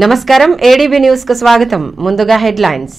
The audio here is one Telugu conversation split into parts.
నమస్కారం ఏడీబీ న్యూస్ కు స్వాగతం. ముందుగా హెడ్లైన్స్.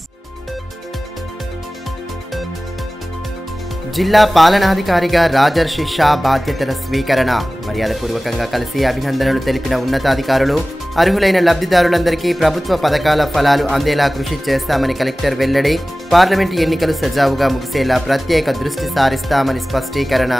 జిల్లా పాలనాధికారిగా రాజర్షి షా బాధ్యతల స్వీకరణ. మర్యాదపూర్వకంగా కలిసి అభినందనలు తెలిపిన ఉన్నతాధికారులు. అర్హులైన లబ్ధిదారులందరికీ ప్రభుత్వ పథకాల ఫలాలు అందేలా కృషి చేస్తామని కలెక్టర్ వెల్లడి. పార్లమెంటు ఎన్నికలు సజావుగా ముగిసేలా ప్రత్యేక దృష్టి సారిస్తామని స్పష్టీకరణ.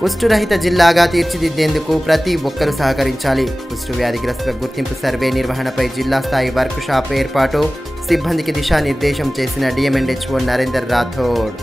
కుష్ఠురహిత జిల్లాగా తీర్చిదిద్దేందుకు ప్రతి ఒక్కరూ సహకరించాలి. కుష్ఠు వ్యాధిగ్రస్తుల గుర్తింపు సర్వే నిర్వహణపై జిల్లా స్థాయి వర్క్ షాప్ ఏర్పాటు. సిబ్బందికి దిశానిర్దేశం చేసిన డిఎంఎండ్హెచ్ఓ నరేందర్ రాథోడ్.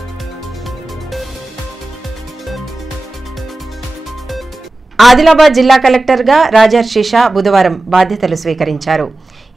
ఆదిలాబాద్ జిల్లా కలెక్టర్గా రాజర్షి షా బుధవారం బాధ్యతలు స్వీకరించారు.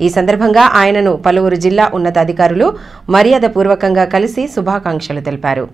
ఈ సందర్భంగా ఆయనను పలువురు జిల్లా ఉన్నతాధికారులు మర్యాదపూర్వకంగా కలిసి శుభాకాంక్షలు తెలిపారు.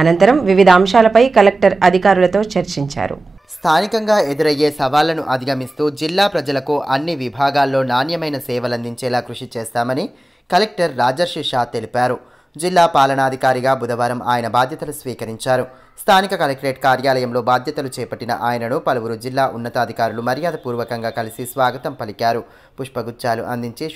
అనంతరం వివిధ అంశాలపై కలెక్టర్ అధికారులతో చర్చించారు. స్థానికంగా ఎదురయ్యే సవాళ్లను అధిగమిస్తూ జిల్లా ప్రజలకు అన్ని విభాగాల్లో నాణ్యమైన సేవలందించేలా కృషి చేస్తామని కలెక్టర్ రాజర్షి షా తెలిపారు. జిల్లా పాలనాధికారిగా బుధవారం ఆయన బాధ్యతలు స్వీకరించారు. స్థానిక కలెక్టరేట్ కార్యాలయంలో బాధ్యతలు చేపట్టిన ఆయనను పలువురు జిల్లా ఉన్నతాధికారులు మర్యాదపూర్వకంగా కలిసి స్వాగతం పలికారు. పుష్పగుచ్చాలు అందించి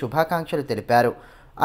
శుభాకాంక్షలు తెలిపారు.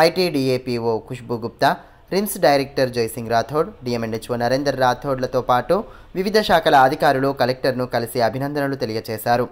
ITDA PO Khushboo Gupta, RIMS director Jaisingh Rathod, DM and HO Narender రాథోడ్లతో పాటు వివిధ శాఖల అధికారులు కలెక్టర్ను కలిసి అభినందనలు తెలియజేశారు.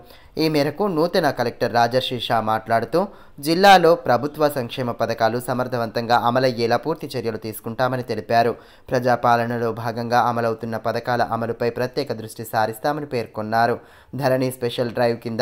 ఈ మేరకు నూతన కలెక్టర్ రాజర్షి షా మాట్లాడుతూ జిల్లాలో ప్రభుత్వ సంక్షేమ పథకాలు సమర్థవంతంగా అమలయ్యేలా పూర్తి చర్యలు తీసుకుంటామని తెలిపారు. ప్రజాపాలనలో భాగంగా అమలవుతున్న పథకాల అమలుపై ప్రత్యేక దృష్టి సారిస్తామని పేర్కొన్నారు. ధరణి స్పెషల్ డ్రైవ్ కింద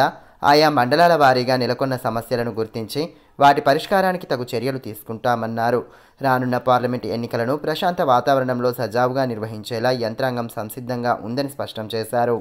ఆయా మండలాల వారీగా నెలకొన్న సమస్యలను గుర్తించి వాటి పరిష్కారానికి తగు చర్యలు తీసుకుంటామన్నారు. రానున్న పార్లమెంటు ఎన్నికలను ప్రశాంత వాతావరణంలో సజావుగా నిర్వహించేలా యంత్రాంగం సంసిద్ధంగా ఉందని స్పష్టం చేశారు.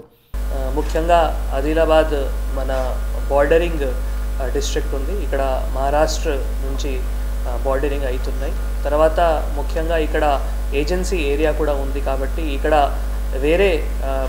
ముఖ్యంగా ఆదిలాబాద్ మన బార్డరింగ్ డిస్ట్రిక్ట్ ఉంది. ఇక్కడ మహారాష్ట్ర నుంచి బార్డరింగ్ అవుతున్నాయి. తర్వాత ముఖ్యంగా ఇక్కడ ఏజెన్సీ ఏరియా కూడా ఉంది. కాబట్టి ఇక్కడ వేరే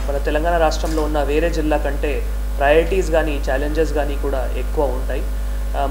మన తెలంగాణ రాష్ట్రంలో ఉన్న వేరే జిల్లా కంటే ప్రయారిటీస్ కానీ ఛాలెంజెస్ కానీ కూడా ఎక్కువ ఉంటాయి.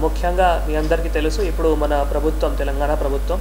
ముఖ్యంగా మీ అందరికీ తెలుసు, ఇప్పుడు మన ప్రభుత్వం తెలంగాణ ప్రభుత్వం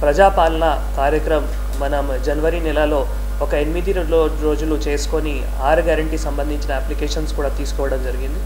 ప్రజాపాలన కార్యక్రమం మనం జనవరి నెలలో ఒక 8 రోజులు చేసుకొని 6 గ్యారంటీ సంబంధించిన అప్లికేషన్స్ కూడా తీసుకోవడం జరిగింది.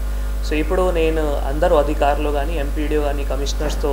సో ఇప్పుడు నేను అందరూ అధికారులు కానీ ఎంపీడీఓ కానీ కమిషనర్స్తో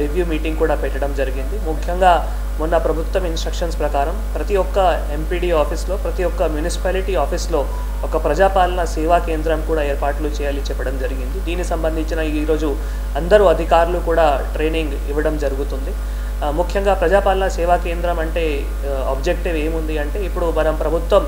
రివ్యూ మీటింగ్ కూడా పెట్టడం జరిగింది. ముఖ్యంగా మొన్న ప్రభుత్వం ఇన్స్ట్రక్షన్స్ ప్రకారం ప్రతి ఒక్క ఎంపీడీఓ ఆఫీస్లో, ప్రతి ఒక్క మున్సిపాలిటీ ఆఫీస్లో ఒక ప్రజాపాలన సేవా కేంద్రం కూడా ఏర్పాట్లు చేయాలి చెప్పడం జరిగింది. దీనికి సంబంధించిన ఈరోజు అందరూ అధికారులు కూడా ట్రైనింగ్ ఇవ్వడం జరుగుతుంది. ముఖ్యంగా ప్రజాపాలన సేవా కేంద్రం అంటే ఆబ్జెక్టివ్ ఏముంది అంటే, ఇప్పుడు మనం ప్రభుత్వం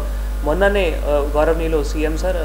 మొన్ననే గౌరవనీయులు సీఎం సార్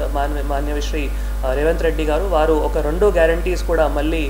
మాన్యశ్రీ రేవంత్ రెడ్డి గారు వారు ఒక 2 గ్యారంటీస్ కూడా మళ్ళీ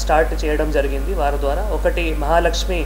స్టార్ట్ చేయడం జరిగింది వారి ద్వారా. ఒకటి మహాలక్ష్మి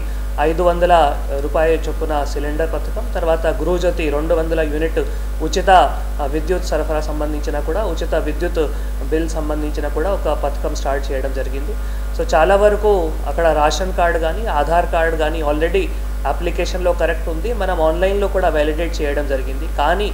500 రూపాయల చొప్పున సిలిండర్ పథకం, తర్వాత గృహజ్యోతి 200 యూనిట్ ఉచిత విద్యుత్ సరఫరా సంబంధించిన కూడా, ఉచిత విద్యుత్ బిల్ సంబంధించిన కూడా ఒక పథకం స్టార్ట్ చేయడం జరిగింది. సో చాలా వరకు అక్కడ రేషన్ కార్డు కానీ ఆధార్ కార్డు కానీ ఆల్రెడీ అప్లికేషన్లో కరెక్ట్ ఉంది. మనం ఆన్లైన్లో కూడా వ్యాలిడేట్ చేయడం జరిగింది. కానీ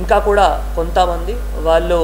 ఇంకా కూడా కొంతమంది వాళ్ళు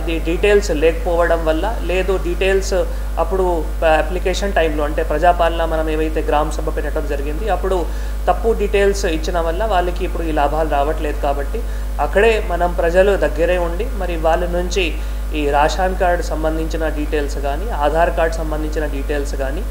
ఇది డీటెయిల్స్ లేకపోవడం వల్ల, లేదు డీటెయిల్స్ అప్పుడు అప్లికేషన్ టైంలో అంటే ప్రజాపాలన మనం ఏవైతే గ్రామ సభ పెట్టడం జరిగింది అప్పుడు తప్పు డీటెయిల్స్ ఇచ్చిన వల్ల వాళ్ళకి ఇప్పుడు ఈ లాభాలు రావట్లేదు. కాబట్టి అక్కడే మనం ప్రజలు దగ్గరే ఉండి మరి వాళ్ళ నుంచి ఈ రేషన్ కార్డు సంబంధించిన డీటెయిల్స్ కానీ ఆధార్ కార్డు సంబంధించిన డీటెయిల్స్ కానీ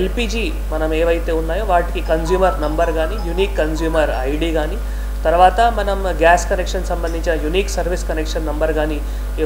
ఎల్పిజి మనం ఏవైతే ఉన్నాయో వాటికి కన్జ్యూమర్ నంబర్ కానీ యూనిక్ కన్జ్యూమర్ ఐడి కానీ, తర్వాత మనం గ్యాస్ కనెక్షన్ సంబంధించిన యూనిక్ సర్వీస్ కనెక్షన్ నంబర్ కానీ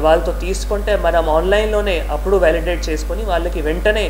వాళ్ళతో తీసుకుంటే మనం ఆన్లైన్లోనే అప్పుడు వ్యాలిడేట్ చేసుకొని వాళ్ళకి వెంటనే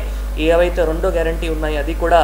ఏవైతే 2 గ్యారంటీ ఉన్నాయి అది కూడా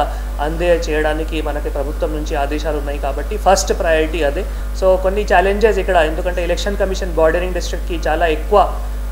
చేయడానికి మనకి ప్రభుత్వం నుంచి ఆదేశాలు ఉన్నాయి. కాబట్టి ఫస్ట్ ప్రయారిటీ అదే. సో కొన్ని ఛాలెంజెస్ ఇక్కడ, ఎందుకంటే ఎలక్షన్ కమిషన్ బార్డరింగ్ డిస్ట్రిక్ట్కి చాలా ఎక్కువ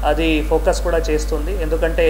అది ఫోకస్ కూడా చేస్తుంది. ఎందుకంటే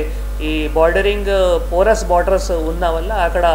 ఈ బార్డరింగ్ పోరస్ బార్డర్స్ ఉన్న వల్ల అక్కడ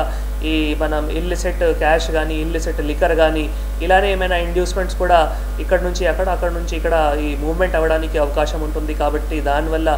ఈ మనం ఇల్లిసిట్ క్యాష్ కానీ ఇల్లిసిట్ లిక్కర్ కానీ ఇలానే ఏమైనా ఇండ్యూస్మెంట్స్ కూడా ఇక్కడ నుంచి అక్కడ నుంచి ఇక్కడ ఈ మూవ్మెంట్ అవ్వడానికి అవకాశం ఉంటుంది. కాబట్టి దానివల్ల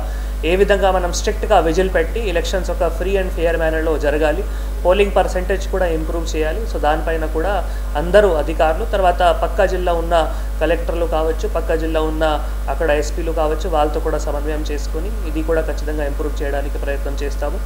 ఏ విధంగా మనం స్ట్రిక్ట్గా విజిల్ పెట్టి ఎలక్షన్స్ ఒక ఫ్రీ అండ్ ఫెయిర్ మేనర్లో జరగాలి, పోలింగ్ పర్సెంటేజ్ కూడా ఇంప్రూవ్ చేయాలి. సో దానిపైన కూడా అందరూ అధికారులు, తర్వాత పక్క జిల్లా ఉన్న కలెక్టర్లు కావచ్చు, పక్క జిల్లా ఉన్న అక్కడ ఎస్పీలు కావచ్చు, వాళ్ళతో కూడా సమన్వయం చేసుకొని ఇది కూడా ఖచ్చితంగా ఇంప్రూవ్ చేయడానికి ప్రయత్నం చేస్తాము.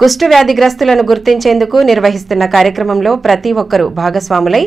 కుష్టు వ్యాధిగ్రస్తులను గుర్తించేందుకు నిర్వహిస్తున్న కార్యక్రమంలో ప్రతి ఒక్కరూ భాగస్వాములై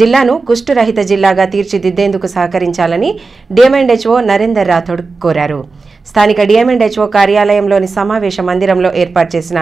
జిల్లాను కుష్టురహిత జిల్లాగా తీర్చిదిద్దేందుకు సహకరించాలని డిఎంఎండ్హెచ్ఓ నరేందర్ రాథోడ్ కోరారు. స్థానిక డిఎంఎండ్హెచ్ఓ కార్యాలయంలోని సమావేశ మందిరంలో ఏర్పాటు చేసిన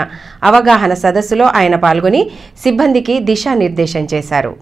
అవగాహన సదస్సులో ఆయన పాల్గొని సిబ్బందికి దిశానిర్దేశం చేశారు.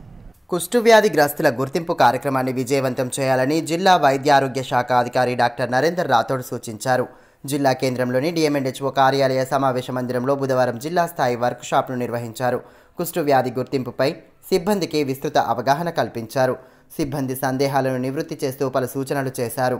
కుష్టు వ్యాధిగ్రస్తుల గుర్తింపు కార్యక్రమాన్ని విజయవంతం చేయాలని జిల్లా వైద్య ఆరోగ్య శాఖ అధికారి డాక్టర్ నరేందర్ రాథోడ్ సూచించారు. జిల్లా కేంద్రంలోని డిఎంఎండ్హెచ్ఓ కార్యాలయ సమావేశ మందిరంలో బుధవారం జిల్లా స్థాయి వర్క్ షాప్ను నిర్వహించారు. కుష్టు వ్యాధి గుర్తింపుపై సిబ్బందికి విస్తృత అవగాహన కల్పించారు. సిబ్బంది సందేహాలను నివృత్తి చేస్తూ పలు సూచనలు చేశారు.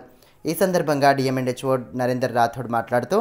ఈ సందర్భంగా డిఎంఎండ్హెచ్ఓ నరేందర్ రాథోడ్ మాట్లాడుతూ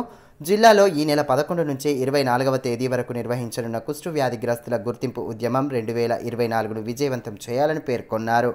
జిల్లాలో ఈ నెల 11 నుంచి 24వ తేదీ వరకు నిర్వహించనున్న కుష్టు వ్యాధిగ్రస్తుల గుర్తింపు ఉద్యమం 2024ను విజయవంతం చేయాలని పేర్కొన్నారు.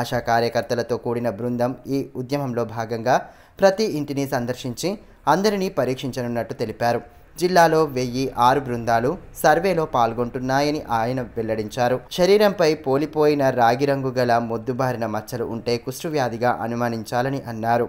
ఆశా కార్యకర్తలతో కూడిన బృందం ఈ ఉద్యమంలో భాగంగా ప్రతి ఇంటిని సందర్శించి అందరినీ పరీక్షించనున్నట్టు తెలిపారు. జిల్లాలో 1006 బృందాలు సర్వేలో పాల్గొంటున్నాయని ఆయన వెల్లడించారు. శరీరంపై పోలిపోయిన రాగి రంగు గల మొద్దుబారిన మచ్చలు ఉంటే కుష్టు వ్యాధిగా అనుమానించాలని అన్నారు.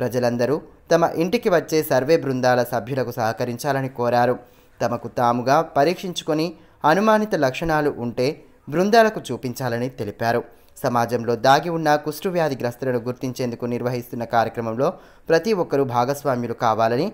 ప్రజలందరూ తమ ఇంటికి వచ్చే సర్వే బృందాల సభ్యులకు సహకరించాలని కోరారు. తమకు తాముగా పరీక్షించుకొని అనుమానిత లక్షణాలు ఉంటే బృందాలకు చూపించాలని తెలిపారు. సమాజంలో దాగి ఉన్న కుష్టు వ్యాధిగ్రస్తులను గుర్తించేందుకు నిర్వహిస్తున్న కార్యక్రమంలో ప్రతి ఒక్కరూ భాగస్వామ్యులు కావాలని,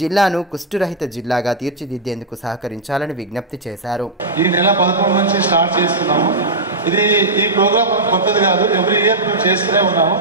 జిల్లాను కుష్టురహిత జిల్లాగా తీర్చిదిద్దేందుకు సహకరించాలని విజ్ఞప్తి చేశారు. ఈ నెల 11 నుంచి స్టార్ట్ చేస్తున్నాము. ఈ ప్రోగ్రామ్ కొత్తది కాదు, ఎవ్రీ ఇయర్ మేము చేస్తూనే ఉన్నాము.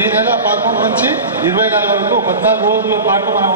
ఈ నెల 11 నుంచి 24 వరకు 14 రోజుల పాటు మనం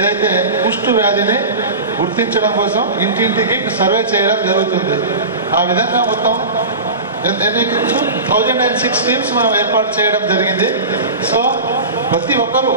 ఏదైతే కుష్టు వ్యాధిని గుర్తించడం కోసం ఇంటింటికి సర్వే చేయడం జరుగుతుంది. ఆ విధంగా మొత్తం 1006 టీమ్స్ మనం ఏర్పాటు చేయడం జరిగింది. సో ప్రతి ఒక్కరూ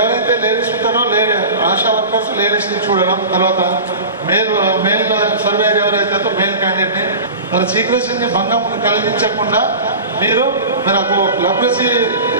ఎవరైతే లేడీస్ ఉంటారో ఆశా వర్కర్స్ లేడీస్ని చూడడం, తర్వాత మేల్ సర్వేయర్ ఎవరైతే మేల్ క్యాండిడేట్ని మన సీక్రెసీని భంగం కలిగించకుండా మీరు లెప్రసీ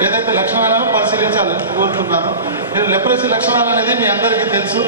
ఏదైతే లక్షణాలను పరిశీలించాలని కోరుతున్నాను. మీరు లెప్రసీ లక్షణాలు అనేది మీ అందరికీ తెలుసు.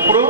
ఇప్పుడు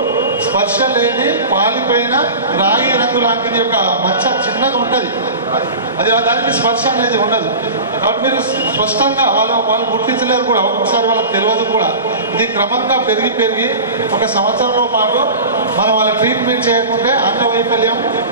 స్పర్శ లేని పాలిపోయిన రాగి రంగు లాంటిది ఒక మచ్చ చిన్నగా ఉంటుంది, అది దానికి స్పర్శ అనేది ఉండదు. కాబట్టి మీరు స్పష్టంగా వాళ్ళు గుర్తించలేరు కూడా, ఒక్కొక్కసారి వాళ్ళకి తెలియదు కూడా. ఇది క్రమంగా పెరిగి ఒక సంవత్సరంలో పాటు మనం వాళ్ళ ట్రీట్మెంట్ చేయకుంటే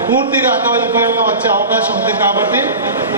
పూర్తిగా అంగవైఫల్యం వచ్చే అవకాశం ఉంది. కాబట్టి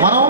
మనం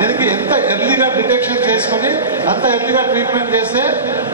దీనికి ఎంత ఎర్లీగా డిటెక్షన్ చేసుకుని అంత ఎర్లీగా ట్రీట్మెంట్ చేస్తే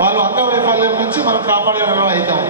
వాళ్ళు అంగవైఫల్యం నుంచి మనం కాపాడే అవుతాం.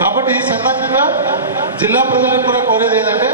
కాబట్టి ఈ సందర్భంగా జిల్లా ప్రజలకు కూడా కోరేది ఏంటంటే,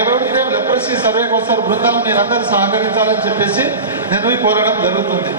ఎవరైతే లెప్రసీ సర్వేకి వస్తారు బృందాలు మీరందరూ సహకరించాలని చెప్పేసి నేను కోరడం జరుగుతుంది.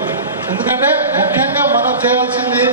ఎందుకంటే ముఖ్యంగా మనం చేయాల్సింది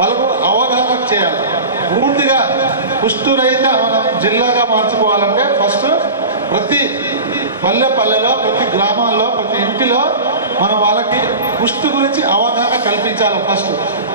వాళ్ళకు అవగాహన చేయాలి. పూర్తిగా కుష్టురహిత మనం జిల్లాగా మార్చుకోవాలంటే ఫస్ట్ ప్రతి పల్లెలో, ప్రతి గ్రామాల్లో, ప్రతి ఇంటిలో మనం వాళ్ళకి కుష్టు గురించి అవగాహన కల్పించాలి ఫస్ట్.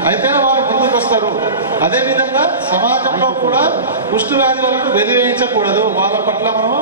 అయితేనే వాళ్ళు ముందుకు వస్తారు. అదేవిధంగా సమాజంలో కూడా కుష్టు వ్యాధి వాళ్ళకు వెలివేయించకూడదు. వాళ్ళ పట్ల మనం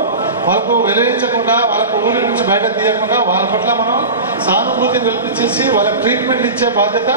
వాళ్ళకు వెలివేయించకుండా, వాళ్ళకు ఊరి నుంచి బయట తీయకుండా వాళ్ళ పట్ల మనం సానుభూతిని కల్పించేసి వాళ్ళకి ట్రీట్మెంట్ ఇచ్చే బాధ్యత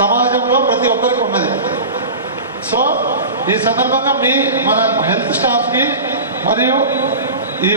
సమాజంలో ప్రతి ఒక్కరికి ఉన్నది. సో ఈ సందర్భంగా మన హెల్త్ స్టాఫ్కి మరియు ఈ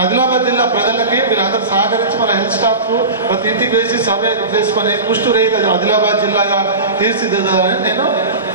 ఆదిలాబాద్ జిల్లా ప్రజలకి వీళ్ళందరూ సహకరించి మన హెల్త్ స్టాఫ్ ప్రతి ఇంటికి వేసి సర్వే చేసుకుని కుష్టు రహిత ఆదిలాబాద్ జిల్లాగా తీర్చిదిద్దాలని నేను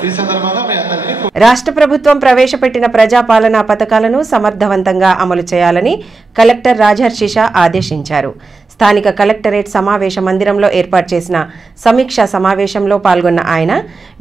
ఈ సందర్భంగా మీ అందరికీ. రాష్ట్ర ప్రభుత్వం ప్రవేశపెట్టిన ప్రజాపాలనా పథకాలను సమర్థవంతంగా అమలు చేయాలని కలెక్టర్ రాజర్షిషా ఆదేశించారు. స్థానిక కలెక్టరేట్ సమావేశ మందిరంలో ఏర్పాటు చేసిన సమీక్షా సమావేశంలో పాల్గొన్న ఆయన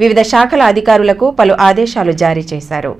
వివిధ శాఖల అధికారులకు పలు ఆదేశాలు జారీ చేశారు.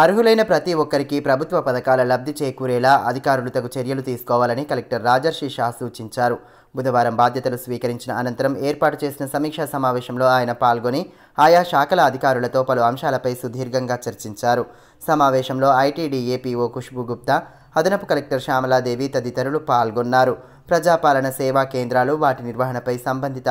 అర్హులైన ప్రతి ఒక్కరికి ప్రభుత్వ పథకాల లబ్ధి చేకూరేలా అధికారులు తగు చర్యలు తీసుకోవాలని కలెక్టర్ రాజర్షిషా సూచించారు. బుధవారం బాధ్యతలు స్వీకరించిన అనంతరం ఏర్పాటు చేసిన సమీక్షా సమావేశంలో ఆయన పాల్గొని ఆయా శాఖల అధికారులతో పలు అంశాలపై సుదీర్ఘంగా చర్చించారు. సమావేశంలో ఐటీడీఏపీఓ ఖుష్బూ గుప్తా, అదనపు కలెక్టర్ శ్యామలాదేవి తదితరులు పాల్గొన్నారు. ప్రజాపాలన సేవా కేంద్రాలు, వాటి నిర్వహణపై సంబంధిత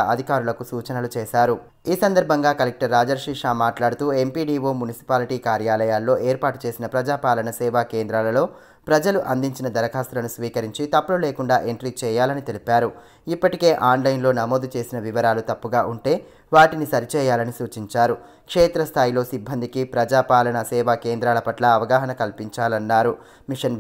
అధికారులకు సూచనలు చేశారు. ఈ సందర్భంగా కలెక్టర్ రాజర్షిషా మాట్లాడుతూ ఎంపీడీఓ మున్సిపాలిటీ కార్యాలయాల్లో ఏర్పాటు చేసిన ప్రజాపాలన సేవా కేంద్రాలలో ప్రజలు అందించిన దరఖాస్తులను స్వీకరించి తప్పులు లేకుండా ఎంట్రీ చేయాలని తెలిపారు. ఇప్పటికే ఆన్లైన్లో నమోదు చేసిన వివరాలు తప్పుగా ఉంటే వాటిని సరిచేయాలని సూచించారు. క్షేత్రస్థాయిలో సిబ్బందికి ప్రజాపాలన సేవా కేంద్రాల పట్ల అవగాహన కల్పించాలన్నారు. మిషన్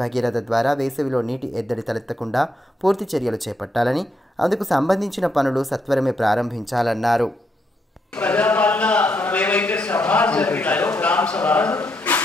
భగీరథ ద్వారా వేసవిలో నీటి ఎద్దడి తలెత్తకుండా పూర్తి చర్యలు చేపట్టాలని, అందుకు సంబంధించిన పనులు సత్వరమే ప్రారంభించాలన్నారు.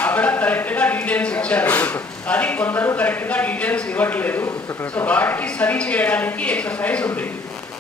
అక్కడ కరెక్ట్ గా డీటెయిల్స్ ఇచ్చారు, కానీ కొందరు కరెక్ట్ గా డీటెయిల్స్ ఇవ్వట్లేదు. సో వాటికి సరి చేయడానికి ఎక్సర్సైజ్ ఉంది.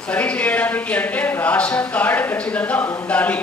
సరి చేయడానికి అంటే రేషన్ కార్డు ఖచ్చితంగా ఉండాలి.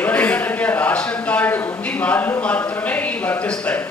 ఎవరైనా దగ్గర రేషన్ కార్డు ఉంది వాళ్ళు మాత్రమే ఈ వర్తిస్తాయి.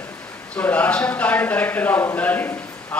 సో రేషన్ కార్డు కరెక్ట్ గా ఉండాలి,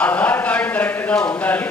ఆధార్ కార్డు కరెక్ట్ గా ఉండాలి.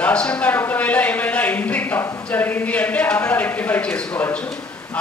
రేషన్ కార్డు ఒకవేళ ఏమైనా ఎంట్రీ తప్పు జరిగింది అంటే అక్కడ రెక్టిఫై చేసుకోవచ్చు.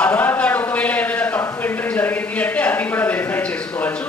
ఆధార్ కార్డు ఒకవేళ ఏమైనా తప్పు ఎంట్రీ జరిగింది అంటే అది కూడా వెరిఫై చేసుకోవచ్చు,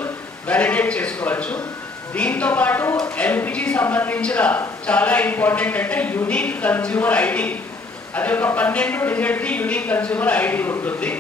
వాలిడేట్ చేసుకోవచ్చు. దీంతో పాటు ఎల్పిజి సంబంధించిన చాలా ఇంపార్టెంట్ అంటే యూనిక్ కన్స్యూమర్ ఐడి, అది ఒక 12 డిజిట్ యూనిక్ కన్స్యూమర్ ఐడి ఉంటుంది.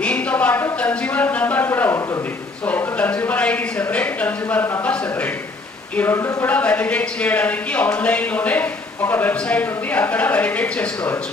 దీంతో పాటు కన్స్యూమర్ నంబర్ కూడా ఉంటుంది. సో ఒక consumer ID separate, consumer number separate. ఈ రెండు కూడా వాలిడేట్ చేయడానికి ఆన్లైన్ లోనే ఒక వెబ్సైట్ ఉంది, అక్కడ వాలిడేట్ చేసుకోవచ్చు.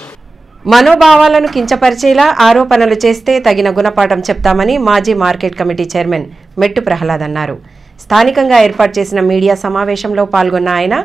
మనోభావాలను కించపరిచేలా ఆరోపణలు చేస్తే తగిన గుణపాఠం చెప్తామని మాజీ మార్కెట్ కమిటీ చైర్మన్ మెట్టు ప్రహ్లాద్ అన్నారు. స్థానికంగా ఏర్పాటు చేసిన మీడియా సమావేశంలో పాల్గొన్న ఆయన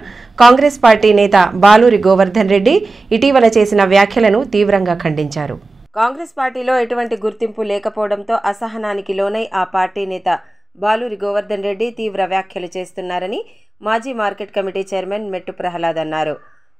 కాంగ్రెస్ పార్టీ నేత బాలూరి గోవర్ధన్ రెడ్డి ఇటీవల చేసిన వ్యాఖ్యలను తీవ్రంగా ఖండించారు. కాంగ్రెస్ పార్టీలో ఎటువంటి గుర్తింపు లేకపోవడంతో అసహనానికి లోనై ఆ పార్టీ నేత బాలూరి గోవర్ధన్ రెడ్డి తీవ్ర వ్యాఖ్యలు చేస్తున్నారని మాజీ మార్కెట్ కమిటీ చైర్మన్ మెట్టు ప్రహ్లాద్ అన్నారు.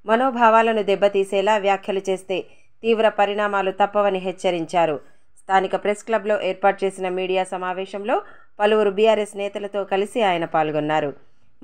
మనోభావాలను దెబ్బతీసేలా వ్యాఖ్యలు చేస్తే తీవ్ర పరిణామాలు తప్పవని హెచ్చరించారు. స్థానిక ప్రెస్ క్లబ్లో ఏర్పాటు చేసిన మీడియా సమావేశంలో పలువురు బీఆర్ఎస్ నేతలతో కలిసి ఆయన పాల్గొన్నారు.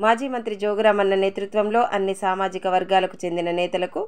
మాజీ మంత్రి జోగురామన్న నేతృత్వంలో అన్ని సామాజిక వర్గాలకు చెందిన నేతలకు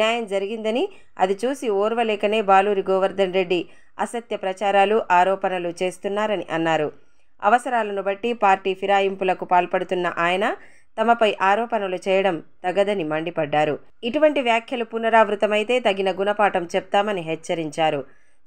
న్యాయం జరిగిందని, అది చూసి ఓర్వలేకనే బాలూరి గోవర్ధన్ రెడ్డి అసత్య ప్రచారాలు, ఆరోపణలు చేస్తున్నారని అన్నారు. అవసరాలను బట్టి పార్టీ ఫిరాయింపులకు పాల్పడుతున్న ఆయన తమపై ఆరోపణలు చేయడం తగదని మండిపడ్డారు. ఇటువంటి వ్యాఖ్యలు పునరావృతమైతే తగిన గుణపాఠం చెప్తామని హెచ్చరించారు.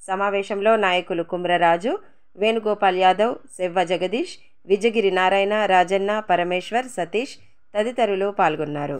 సమావేశంలో నాయకులు కుమ్రరాజు, వేణుగోపాల్ యాదవ్, సెవ్వ జగదీష్, విజగిరి నారాయణ, రాజన్న, పరమేశ్వర్, సతీష్ తదితరులు పాల్గొన్నారు.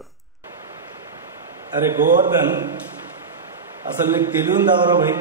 అరే గోవర్ధన్, అసలు నీకు తెలియదావరా భయ్,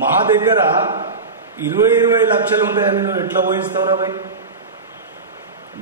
మా దగ్గర 20 లక్షలు ఉంటాయని నువ్వు ఎట్లా ఊహిస్తావురా భయ్?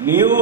నీవు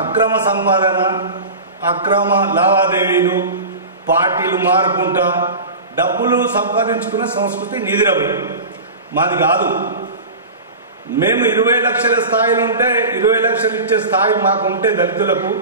అక్రమ సంపాదన, అక్రమ లావాదేవీలు, పార్టీలు మారుకుంటా డబ్బులు సంపాదించుకునే సంస్కృతి నీదిరా భయ్, మాది కాదు. మేము 20 లక్షల స్థాయిలో ఉంటే 20 లక్షలు ఇచ్చే స్థాయి మాకుంటే దళితులకు,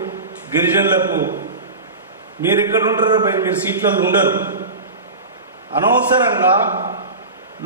గిరిజనులకు మీరు ఎక్కడ ఉంటారు భయ్? మీరు సీట్లలో ఉండరు. అనవసరంగా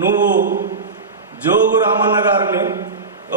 నువ్వు జోగు రామన్న గారిని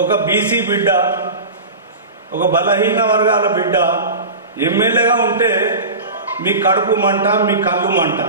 ఒక బీసీ బిడ్డ, ఒక బలహీన వర్గాల బిడ్డ ఎమ్మెల్యేగా ఉంటే మీ కడుపు మంట, మీ కళ్ళు మంట.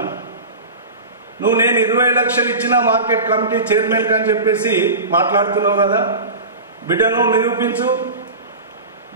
నువ్వు నేను 20 లక్షలు ఇచ్చిన మార్కెట్ కమిటీ చైర్మన్ అని చెప్పేసి మాట్లాడుతున్నావు కదా బిడ్డ, నువ్వు నిరూపించు.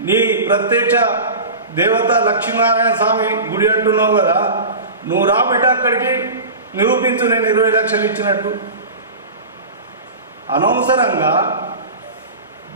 నీ ప్రత్యక్ష దేవత లక్ష్మీనారాయణ స్వామి గుడి అంటున్నావు కదా, నువ్వు రా బిడ్డ అక్కడికి, నిరూపించు నేను 20 లక్షలు ఇచ్చినట్టు. అనవసరంగా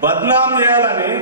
బద్నాం చేయాలని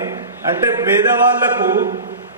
అంటే పేదవాళ్లకు,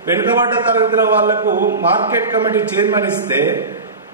వెనుకబడ్డ తరగతుల వాళ్లకు మార్కెట్ కమిటీ చైర్మన్ ఇస్తే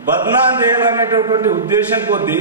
బద్నాం చేయాలనేటటువంటి ఉద్దేశం కొద్దీ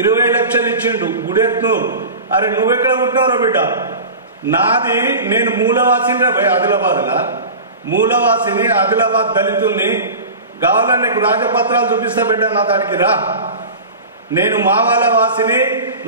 20 లక్షలు ఇచ్చిండు గుడెత్నూరు. అరే నువ్వెక్కడ పుట్టినవరా బిడ్డ? నాది, నేను మూలవాసిని రా భయ్, ఆదిలాబాద్లా మూలవాసిని, ఆదిలాబాద్ దళితుల్ని. కావాలని నీకు రాజపత్రాలు చూపిస్తా బిడ్డ, నా దానికి రా. నేను మావాల వాసిని,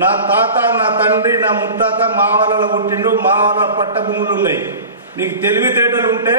నా తాత, నా తండ్రి, నా ముత్తాత మావాలలో పుట్టిండు, మావాల పట్ట భూములు ఉన్నాయి. నీకు తెలివితేటలు ఉంటే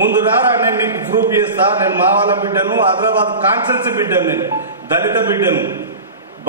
ముందు రారా, నేను నీకు ప్రూఫ్ చేస్తా. నేను మావాల బిడ్డను, ఆదిలాబాద్ కాన్స్టిట్యున్సీ బిడ్డను, నేను దళిత బిడ్డను.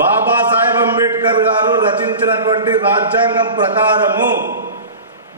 బాబాసాహెబ్ అంబేద్కర్ గారు రచించినటువంటి రాజ్యాంగం ప్రకారము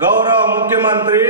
గౌరవ ముఖ్యమంత్రి,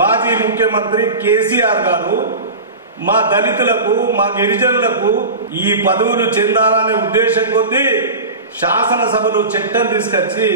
మాజీ ముఖ్యమంత్రి కేసీఆర్ గారు మా దళితులకు, మా గిరిజనులకు ఈ పదవులు చెందాలనే ఉద్దేశం కొద్దీ శాసనసభలో చట్టం తీసుకొచ్చి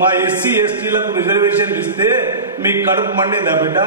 మా ఎస్సీ ఎస్టీలకు రిజర్వేషన్లు ఇస్తే మీకు కడుపు మండిందా బిడ్డ?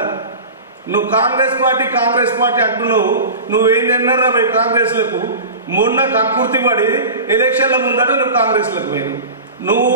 నువ్వు కాంగ్రెస్ పార్టీ అంటున్నావు. నువ్వేం తిన్నారా భయ్ కాంగ్రెస్లకు? మొన్న కక్కుర్తి పడి ఎలక్షన్ల ముందట నువ్వు కాంగ్రెస్లకు పోయినావు. నువ్వు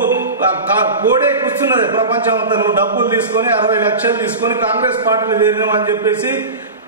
కోడే కూర్చున్నది ప్రపంచం అంతా. నువ్వు డబ్బులు తీసుకొని 60 లక్షలు తీసుకొని కాంగ్రెస్ పార్టీలో చేరినావు అని చెప్పేసి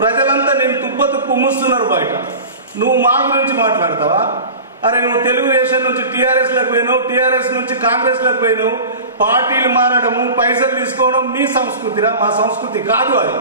ప్రజలంతా నేను తుప్పు ఉమ్ముస్తున్నారు బయట. నువ్వు మా గురించి మాట్లాడతావా? అరే నువ్వు తెలుగుదేశం నుంచి టీఆర్ఎస్లకు పోయినావు, టీఆర్ఎస్ నుంచి కాంగ్రెస్లకు పోయినావు. పార్టీలు మారడము, పైసలు తీసుకోవడం మీ సంస్కృతిరా, మా సంస్కృతి కాదు అది.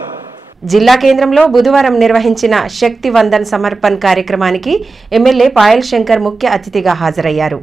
జిల్లా కేంద్రంలో బుధవారం నిర్వహించిన శక్తి వందన్ సమర్పణ్ కార్యక్రమానికి ఎమ్మెల్యే పాయల్ శంకర్ ముఖ్య అతిథిగా హాజరయ్యారు.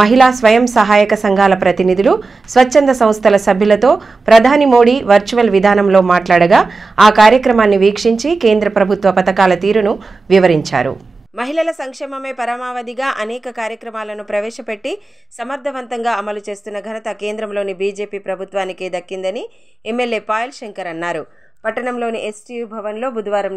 మహిళా స్వయం సహాయక సంఘాల ప్రతినిధులు, స్వచ్ఛంద సంస్థల సభ్యులతో ప్రధాని మోడీ వర్చువల్ విధానంలో మాట్లాడగా ఆ కార్యక్రమాన్ని వీక్షించి కేంద్ర ప్రభుత్వ పథకాల తీరును వివరించారు. మహిళల సంక్షేమమే పరమావధిగా అనేక కార్యక్రమాలను ప్రవేశపెట్టి సమర్థవంతంగా అమలు చేస్తున్న ఘనత కేంద్రంలోని బీజేపీ ప్రభుత్వానికే దక్కిందని ఎమ్మెల్యే పాయల్ శంకర్ అన్నారు. పట్టణంలోని ఎస్టీయూ భవన్లో బుధవారం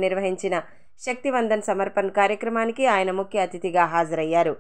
నిర్వహించిన శక్తి వందన్ సమర్పణ్ కార్యక్రమానికి ఆయన ముఖ్య అతిథిగా హాజరయ్యారు.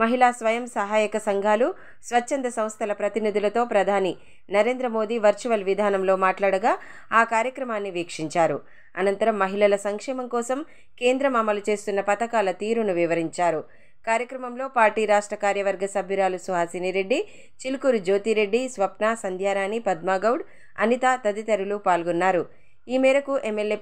మహిళా స్వయం సహాయక సంఘాలు, స్వచ్ఛంద సంస్థల ప్రతినిధులతో ప్రధాని నరేంద్ర మోదీ వర్చువల్ విధానంలో మాట్లాడగా ఆ కార్యక్రమాన్ని వీక్షించారు. అనంతరం మహిళల సంక్షేమం కోసం కేంద్రం అమలు చేస్తున్న పథకాల తీరును వివరించారు. కార్యక్రమంలో పార్టీ రాష్ట్ర కార్యవర్గ సభ్యురాలు సుహాసిని రెడ్డి, చిలుకూరు జ్యోతిరెడ్డి, స్వప్న, సంధ్యారాణి, పద్మాగౌడ్, అనిత తదితరులు పాల్గొన్నారు. ఈ మేరకు ఎమ్మెల్యే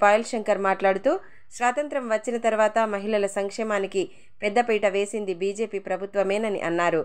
పాయల్ శంకర్ మాట్లాడుతూ స్వాతంత్ర్యం వచ్చిన తర్వాత మహిళల సంక్షేమానికి పెద్దపీట వేసింది బీజేపీ ప్రభుత్వమేనని అన్నారు.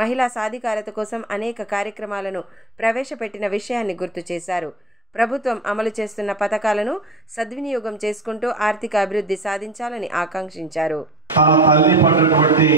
మహిళా సాధికారత కోసం అనేక కార్యక్రమాలను ప్రవేశపెట్టిన విషయాన్ని గుర్తు చేశారు. ప్రభుత్వం అమలు చేస్తున్న పథకాలను సద్వినియోగం చేసుకుంటూ ఆర్థిక అభివృద్ధి సాధించాలని ఆకాంక్షించారు. తన తల్లి పడినటువంటి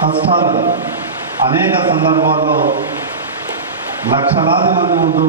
కష్టాలు అనేక సందర్భాల్లో లక్షలాది మంది ముందు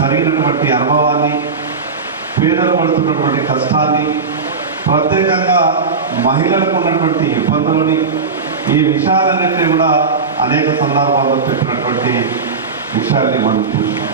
జరిగినటువంటి అనుభవాన్ని, పేదలు పడుతున్నటువంటి కష్టాన్ని, ప్రత్యేకంగా మహిళలకు ఉన్నటువంటి ఇబ్బందులని, ఈ విషయాలన్నింటినీ కూడా అనేక సందర్భాల్లో చెప్పినటువంటి విషయాల్ని మనం చూస్తాం.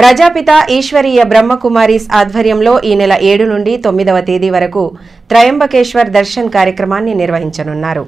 ప్రజాపిత ఈశ్వరీయ బ్రహ్మకుమారీస్ ఆధ్వర్యంలో ఈ నెల 7 నుండి 9వ తేదీ వరకు త్రయంబకేశ్వర్ దర్శన్ కార్యక్రమాన్ని నిర్వహించనున్నారు.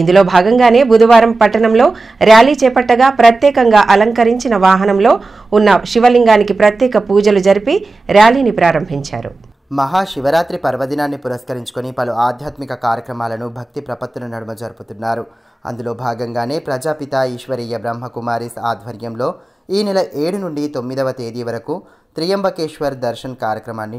ఇందులో భాగంగానే బుధవారం పట్టణంలో ర్యాలీ చేపట్టగా ప్రత్యేకంగా అలంకరించిన వాహనంలో ఉన్న శివలింగానికి ప్రత్యేక పూజలు జరిపి ర్యాలీని ప్రారంభించారు. మహాశివరాత్రి పర్వదినాన్ని పురస్కరించుకొని పలు ఆధ్యాత్మిక కార్యక్రమాలను భక్తి ప్రపత్తుల నడుమ జరుపుతున్నారు. అందులో భాగంగానే ప్రజాపిత ఈశ్వరీయ బ్రహ్మకుమారీస్ ఆధ్వర్యంలో ఈ నెల 7 నుండి 9వ తేదీ వరకు త్రయంబకేశ్వర్ దర్శన్ కార్యక్రమాన్ని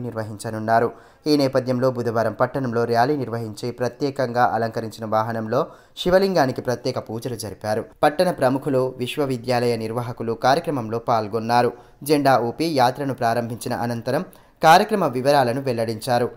నిర్వహించనున్నారు. ఈ నేపథ్యంలో బుధవారం పట్టణంలో ర్యాలీ నిర్వహించి ప్రత్యేకంగా అలంకరించిన వాహనంలో శివలింగానికి ప్రత్యేక పూజలు జరిపారు. పట్టణ ప్రముఖులు, విశ్వవిద్యాలయ నిర్వాహకులు కార్యక్రమంలో పాల్గొన్నారు. జెండా ఊపి యాత్రను ప్రారంభించిన అనంతరం కార్యక్రమ వివరాలను వెల్లడించారు.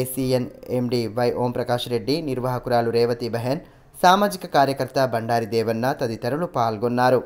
ACN MD Y Omprakash Reddy, నిర్వాహకురాలు రేవతి బెహన్, సామాజిక కార్యకర్త బండారి దేవన్న తదితరులు పాల్గొన్నారు.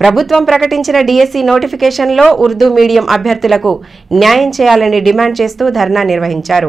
ప్రభుత్వం ప్రకటించిన డిఎస్సి నోటిఫికేషన్లో ఉర్దూ మీడియం అభ్యర్థులకు న్యాయం చేయాలని డిమాండ్ చేస్తూ ధర్నా నిర్వహించారు.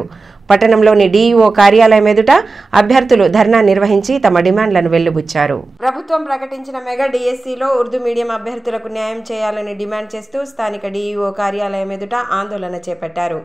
పట్టణంలోని డీఈఓ కార్యాలయం ఎదుట అభ్యర్థులు ధర్నా నిర్వహించి తమ డిమాండ్లను వెల్లుబుచ్చారు. ప్రభుత్వం ప్రకటించిన మెగా డిఎస్సిలో ఉర్దూ మీడియం అభ్యర్థులకు న్యాయం చేయాలని డిమాండ్ చేస్తూ స్థానిక డీఈఓ కార్యాలయం ఎదుట ఆందోళన చేపట్టారు.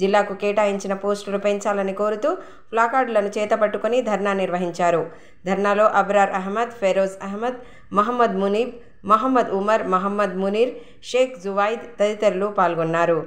జిల్లాకు కేటాయించిన పోస్టులు పెంచాలని కోరుతూ ప్లాకార్డులను చేతపట్టుకుని ధర్నా నిర్వహించారు. ధర్నాలో అబ్రార్ అహ్మద్, ఫెరోజ్ అహ్మద్, మహమ్మద్ మునీబ్, మహమ్మద్ ఉమర్, మహమ్మద్ మునీర్, షేక్ జువైద్ తదితరులు పాల్గొన్నారు.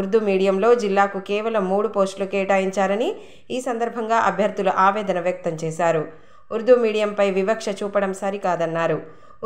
ఉర్దూ మీడియంలో జిల్లాకు కేవలం 3 పోస్టులు కేటాయించారని ఈ సందర్భంగా అభ్యర్థులు ఆవేదన వ్యక్తం చేశారు. ఉర్దూ మీడియంపై వివక్ష చూపడం సరికాదన్నారు.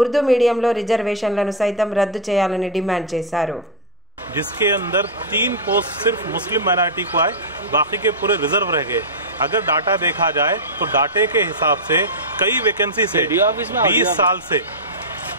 ఉర్దూ మీడియంలో రిజర్వేషన్లను సైతం రద్దు చేయాలని డిమాండ్ చేశారు. जिसके अंदर 3 पोस्ट सिर्फ मुस्लिम माइनॉरिटी को आए, बाकी के पूरे रिजर्व रह गए. अगर डाटा देखा जाए तो डाटे के हिसाब से कई वैकेंसी से 20 साल से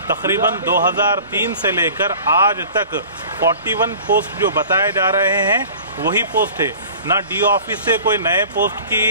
तकरीबन 2003 से लेकर आज तक 41 पोस्ट जो बताए जा रहे हैं वही पोस्ट है. ना डी ऑफिस से कोई नए पोस्ट की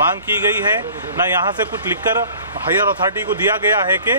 मांग की गई है, ना यहाँ से कुछ लिखकर हायर अथॉरिटी को दिया गया है कि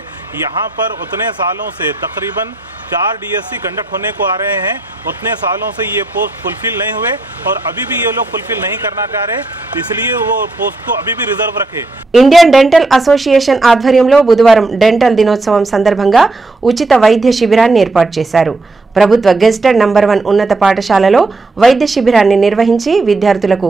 यहाँ पर उतने सालों से तकरीबन 4 डीएससी कंडक्ट होने को आ रहे हैं, उतने सालों से ये पोस्ट फुलफिल नहीं हुए और अभी भी ये लोग फुलफिल नहीं करना चाह रहे, इसलिए वो पोस्ट को अभी भी रिजर्व रखे. ఇండియన్ డెంటల్ అసోసియేషన్ ఆధ్వర్యంలో బుధవారం డెంటల్ దినోత్సవం సందర్భంగా ఉచిత వైద్య శిబిరాన్ని ఏర్పాటు చేశారు. ప్రభుత్వ గెజిటెడ్ నంబర్ 1 ఉన్నత పాఠశాలలో వైద్య శిబిరాన్ని నిర్వహించి విద్యార్థులకు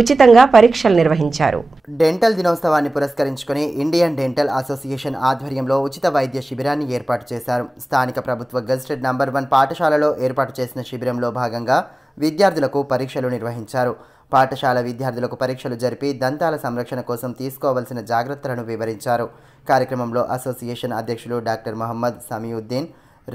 ఉచితంగా పరీక్షలు నిర్వహించారు. డెంటల్ దినోత్సవాన్ని పురస్కరించుకుని ఇండియన్ డెంటల్ అసోసియేషన్ ఆధ్వర్యంలో ఉచిత వైద్య శిబిరాన్ని ఏర్పాటు చేశారు. స్థానిక ప్రభుత్వ గెజిటెడ్ నంబర్ 1 పాఠశాలలో ఏర్పాటు చేసిన శిబిరంలో భాగంగా విద్యార్థులకు పరీక్షలు నిర్వహించారు. పాఠశాల విద్యార్థులకు పరీక్షలు జరిపి దంతాల సంరక్షణ కోసం తీసుకోవాల్సిన జాగ్రత్తలను వివరించారు. కార్యక్రమంలో అసోసియేషన్ అధ్యక్షులు డాక్టర్ మహమ్మద్ సమీయుద్దీన్,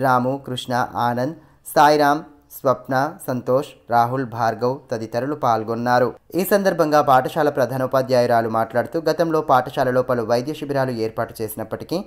రాము, కృష్ణ, ఆనంద్, సాయిరామ్, స్వప్న, సంతోష్, రాహుల్, భార్గవ్ తదితరులు పాల్గొన్నారు. ఈ సందర్భంగా పాఠశాల ప్రధానోపాధ్యాయురాలు మాట్లాడుతూ గతంలో పాఠశాలలో పలు వైద్య శిబిరాలు ఏర్పాటు చేసినప్పటికీ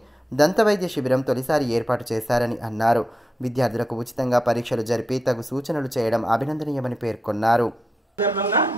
దంత వైద్య శిబిరం తొలిసారి ఏర్పాటు చేశారని అన్నారు. విద్యార్థులకు ఉచితంగా పరీక్షలు జరిపి తగు సూచనలు చేయడం అభినందనీయమని పేర్కొన్నారు.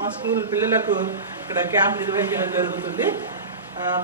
మా స్కూల్ పిల్లలకు ఇక్కడ క్యాంప్ నిర్వహించడం జరుగుతుంది.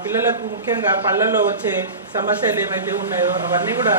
పిల్లలకు ముఖ్యంగా పళ్ళల్లో వచ్చే సమస్యలు ఏమైతే ఉన్నాయో అవన్నీ కూడా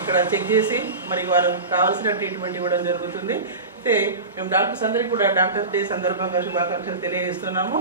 ఇక్కడ చెక్ చేసి మరి వాళ్ళకి కావాల్సిన ట్రీట్మెంట్ ఇవ్వడం జరుగుతుంది. అయితే మేము డాక్టర్స్ అందరికీ కూడా డాక్టర్స్ డే సందర్భంగా శుభాకాంక్షలు తెలియజేస్తున్నాము.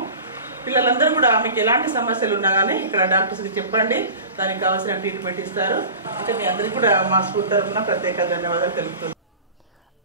పిల్లలందరూ కూడా మీకు ఎలాంటి సమస్యలు ఉన్నా కానీ ఇక్కడ డాక్టర్స్కి చెప్పండి, దానికి కావాల్సిన ట్రీట్మెంట్ ఇస్తారు. అంటే మీ అందరికీ కూడా మా స్కూల్ తరఫున ప్రత్యేక ధన్యవాదాలు తెలుపుతున్నాను.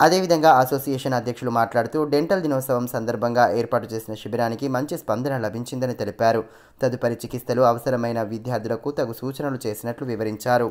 అదేవిధంగా అసోసియేషన్ అధ్యక్షులు మాట్లాడుతూ డెంటల్ దినోత్సవం సందర్భంగా ఏర్పాటు చేసిన శిబిరానికి మంచి స్పందన లభించిందని తెలిపారు. తదుపరి చికిత్సలు అవసరమైన విద్యార్థులకు తగు సూచనలు చేసినట్లు వివరించారు.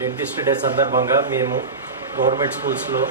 డెంటిస్ట్ డే సందర్భంగా మేము గవర్నమెంట్ స్కూల్స్లో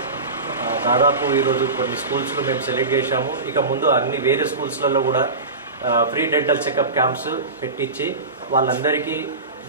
దాదాపు ఈరోజు కొన్ని స్కూల్స్లో మేము సెలెక్ట్ చేశాము. ఇక ముందు అన్ని వేరే స్కూల్స్లలో కూడా ఫ్రీ డెంటల్ చెకప్ క్యాంప్స్ పెట్టించి వాళ్ళందరికీ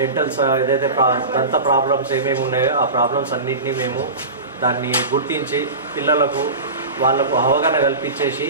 డెంటల్స్ ఏదైతే దంత ప్రాబ్లమ్స్ ఏమేమి ఉన్నాయో ఆ ప్రాబ్లమ్స్ అన్నింటినీ మేము దాన్ని గుర్తించి పిల్లలకు వాళ్ళకు అవగాహన కల్పించేసి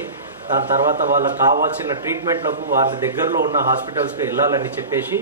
దాని తర్వాత వాళ్ళకు కావాల్సిన ట్రీట్మెంట్లకు వాళ్ళ దగ్గరలో ఉన్న హాస్పిటల్స్కి వెళ్ళాలని చెప్పేసి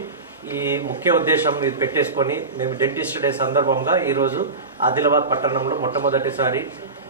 ఈ ముఖ్య ఉద్దేశం ఇది పెట్టేసుకొని మేము డెంటిస్ట్ డే సందర్భంగా ఈరోజు ఆదిలాబాద్ పట్టణంలో మొట్టమొదటిసారి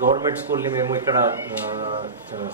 గవర్నమెంట్ స్కూల్ని మేము ఇక్కడ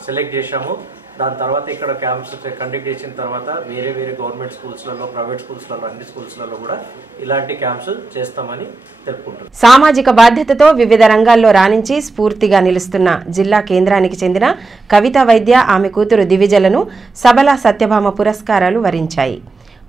సెలెక్ట్ చేశాము. దాని తర్వాత ఇక్కడ క్యాంప్స్ కండక్ట్ చేసిన తర్వాత వేరే వేరే గవర్నమెంట్ స్కూల్స్లలో, ప్రైవేట్ స్కూల్స్లలో, అన్ని స్కూల్స్లలో కూడా ఇలాంటి క్యాంప్స్ చేస్తామని తెలుపుకుంటున్నాం. సామాజిక బాధ్యతతో వివిధ రంగాల్లో రాణించి స్ఫూర్తిగా నిలుస్తున్న జిల్లా కేంద్రానికి చెందిన కవిత వైద్య, ఆమె కూతురు దివిజలను సబల సత్యభామ పురస్కారాలు వరించాయి.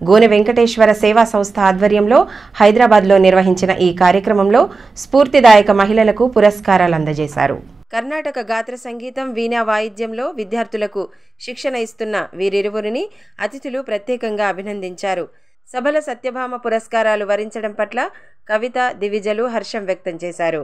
గోనె వెంకటేశ్వర సేవా సంస్థ ఆధ్వర్యంలో హైదరాబాద్లో నిర్వహించిన ఈ కార్యక్రమంలో స్ఫూర్తిదాయక మహిళలకు పురస్కారాలు అందజేశారు. కర్ణాటక గాత్ర సంగీతం, వీణా వాయిద్యంలో విద్యార్థులకు శిక్షణ ఇస్తున్న వీరిరువురిని అతిథులు ప్రత్యేకంగా అభినందించారు. సబల సత్యభామ పురస్కారాలు వరించడం పట్ల కవిత, దివిజలు హర్షం వ్యక్తం చేశారు.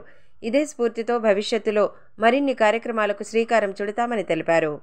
ఇదే స్ఫూర్తితో భవిష్యత్తులో మరిన్ని కార్యక్రమాలకు శ్రీకారం చుడతామని తెలిపారు.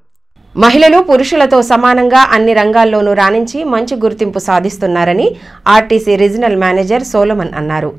మహిళలు పురుషులతో సమానంగా అన్ని రంగాల్లోనూ రాణించి మంచి గుర్తింపు సాధిస్తున్నారని ఆర్టీసీ రీజనల్ మేనేజర్ సోలమన్ అన్నారు.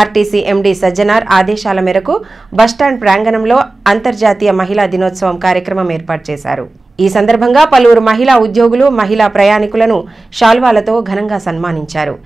ఆర్టీసీ ఎండీ సజ్జనార్ ఆదేశాల మేరకు బస్టాండ్ ప్రాంగణంలో అంతర్జాతీయ మహిళా దినోత్సవం కార్యక్రమం ఏర్పాటు చేశారు. ఈ సందర్భంగా పలువురు మహిళా ఉద్యోగులు, మహిళా ప్రయాణికులను శాల్వాలతో ఘనంగా సన్మానించారు.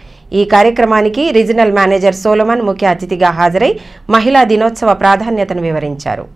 ఈ కార్యక్రమానికి రీజనల్ మేనేజర్ సోలమన్ ముఖ్య అతిథిగా హాజరై మహిళా దినోత్సవ ప్రాధాన్యతను వివరించారు.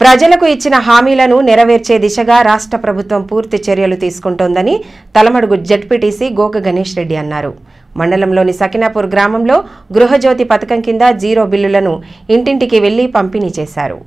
ప్రజలకు ఇచ్చిన హామీలను నెరవేర్చే దిశగా రాష్ట్ర ప్రభుత్వం పూర్తి చర్యలు తీసుకుంటోందని తలమడుగు జెడ్పీటీసీ గోక గణేష్ రెడ్డి అన్నారు. మండలంలోని సకినాపూర్ గ్రామంలో గృహజ్యోతి పథకం కింద 0 బిల్లులను ఇంటింటికి వెళ్లి పంపిణీ చేశారు.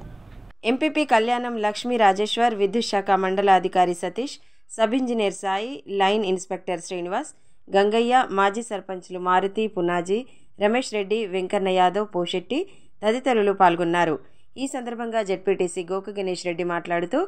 ఎంపీపీ కళ్యాణం లక్ష్మీ రాజేశ్వర్, విద్యుత్ శాఖ మండల అధికారి Satish, sub engineer Sai, line inspector Srinivas, Gangaiah, మాజీ సర్పంచ్లు మారుతి, పునాజీ, రమేష్ రెడ్డి, వెంకన్న యాదవ్, పోషెట్టి తదితరులు పాల్గొన్నారు. ఈ సందర్భంగా జెడ్పీటీసీ గోక గణేష్ రెడ్డి మాట్లాడుతూ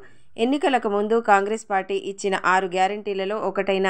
ఎన్నికలకు ముందు కాంగ్రెస్ పార్టీ ఇచ్చిన 6 గ్యారంటీలలో ఒకటైన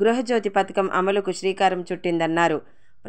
గృహజ్యోతి పథకం అమలుకు శ్రీకారం చుట్టిందన్నారు.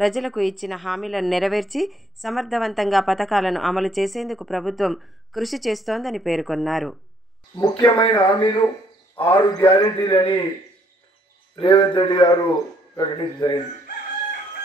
ప్రజలకు ఇచ్చిన హామీలను నెరవేర్చి సమర్థవంతంగా పథకాలను అమలు చేసేందుకు ప్రభుత్వం కృషి చేస్తోందని పేర్కొన్నారు. ముఖ్యమైన హామీలు 6 గ్యారంటీలని రేవంత్ రెడ్డి గారు ప్రకటించారు.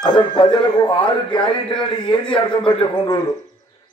అసలు ప్రజలకు 6 గ్యారంటీలని ఏది అర్థం పెట్టకుండా రోజులు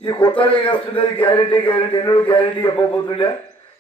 ఈ కొత్తగా వస్తున్నది గ్యారంటీ ఎన్నడూ గ్యారంటీ చెప్పబోతుండే.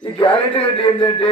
ఈ గ్యారంటీ అంటే ఏంటంటే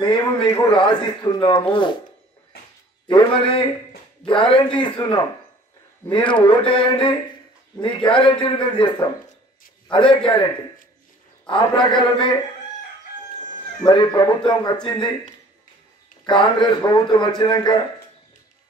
మేము మీకు రాసిస్తున్నాము, ఏమని గ్యారంటీ ఇస్తున్నాం, మీరు ఓటేయండి, మీ గ్యారంటీని మేము చేస్తాం, అదే గ్యారంటీ. ఆ ప్రకారమే మరి ప్రభుత్వం వచ్చింది. కాంగ్రెస్ ప్రభుత్వం వచ్చినాక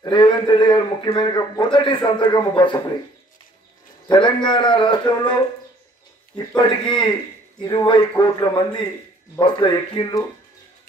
రేవంత్ రెడ్డి గారు ముఖ్యమైన మొదటి సంతకం బస్సు ఫ్రీ. తెలంగాణ రాష్ట్రంలో ఇప్పటికీ 20 కోట్ల మంది బస్సులో ఎక్కిండ్రు,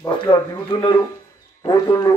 బస్సులో దిగుతున్నారు, పోతున్నారు.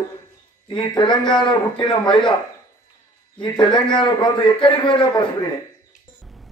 ఈ తెలంగాణ పుట్టిన మహిళ ఈ తెలంగాణ ప్రాంతం ఎక్కడికి పోయినా బస్సు ఫ్రీనే.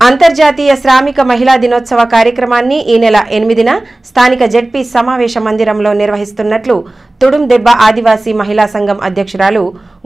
అంతర్జాతీయ శ్రామిక మహిళా దినోత్సవ కార్యక్రమాన్ని ఈ నెల 8న స్థానిక జెడ్పీ సమావేశ మందిరంలో నిర్వహిస్తున్నట్లు తుడుందెబ్బ ఆదివాసీ మహిళా సంఘం అధ్యక్షురాలు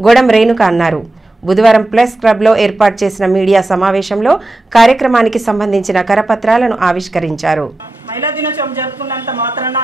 గొడం రేణుక అన్నారు. బుధవారం ప్లస్ క్లబ్లో ఏర్పాటు చేసిన మీడియా సమావేశంలో కార్యక్రమానికి సంబంధించిన కరపత్రాలను ఆవిష్కరించారు. మహిళా దినోత్సవం జరుపుకున్నంత మాత్రాన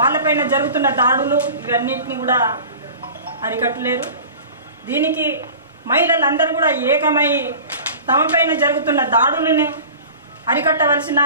వాళ్ళపైన జరుగుతున్న దాడులు ఇవన్నిటిని కూడా అరికట్టలేరు. దీనికి మహిళలందరూ కూడా ఏకమై తమపైన జరుగుతున్న దాడులను అరికట్టవలసిన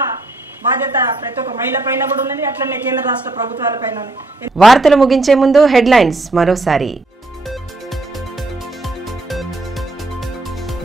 బాధ్యత ప్రతి ఒక్క మహిళ పైన కూడా ఉన్నది. అట్లనే కేంద్ర రాష్ట్ర ప్రభుత్వాలపైన. వార్తలు ముగించే ముందు హెడ్లైన్స్ మరోసారి.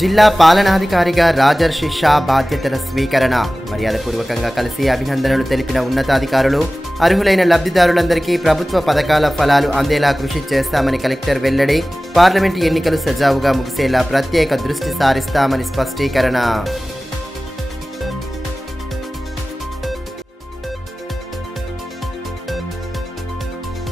జిల్లా పాలనాధికారిగా రాజర్షి షా బాధ్యతల స్వీకరణ. మర్యాదపూర్వకంగా కలిసి అభినందనలు తెలిపిన ఉన్నతాధికారులు. అర్హులైన లబ్ధిదారులందరికీ ప్రభుత్వ పథకాల ఫలాలు అందేలా కృషి చేస్తామని కలెక్టర్ వెల్లడి. పార్లమెంటు ఎన్నికలు సజావుగా ముగిసేలా ప్రత్యేక దృష్టి సారిస్తామని స్పష్టీకరణ.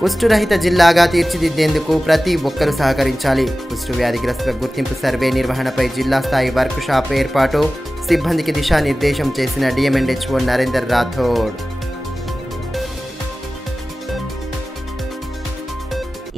కుష్ఠురహిత జిల్లాగా తీర్చిదిద్దేందుకు ప్రతి ఒక్కరూ సహకరించాలి. కుష్ఠు వ్యాధిగ్రస్తుల గుర్తింపు సర్వే నిర్వహణపై జిల్లా స్థాయి వర్క్ షాప్ ఏర్పాటు. సిబ్బందికి దిశానిర్దేశం చేసిన డిఎంఎన్హెచ్ఓ నరేందర్ రాథోడ్.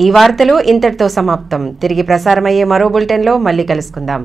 ఈ వార్తలు ఇంతటితో సమాప్తం. తిరిగి ప్రసారమయ్యే మరో బులెటిన్లో మళ్ళీ కలుసుకుందాం.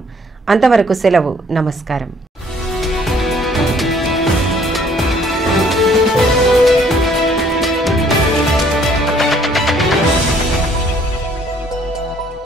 అంతవరకు సెలవు. నమస్కారం.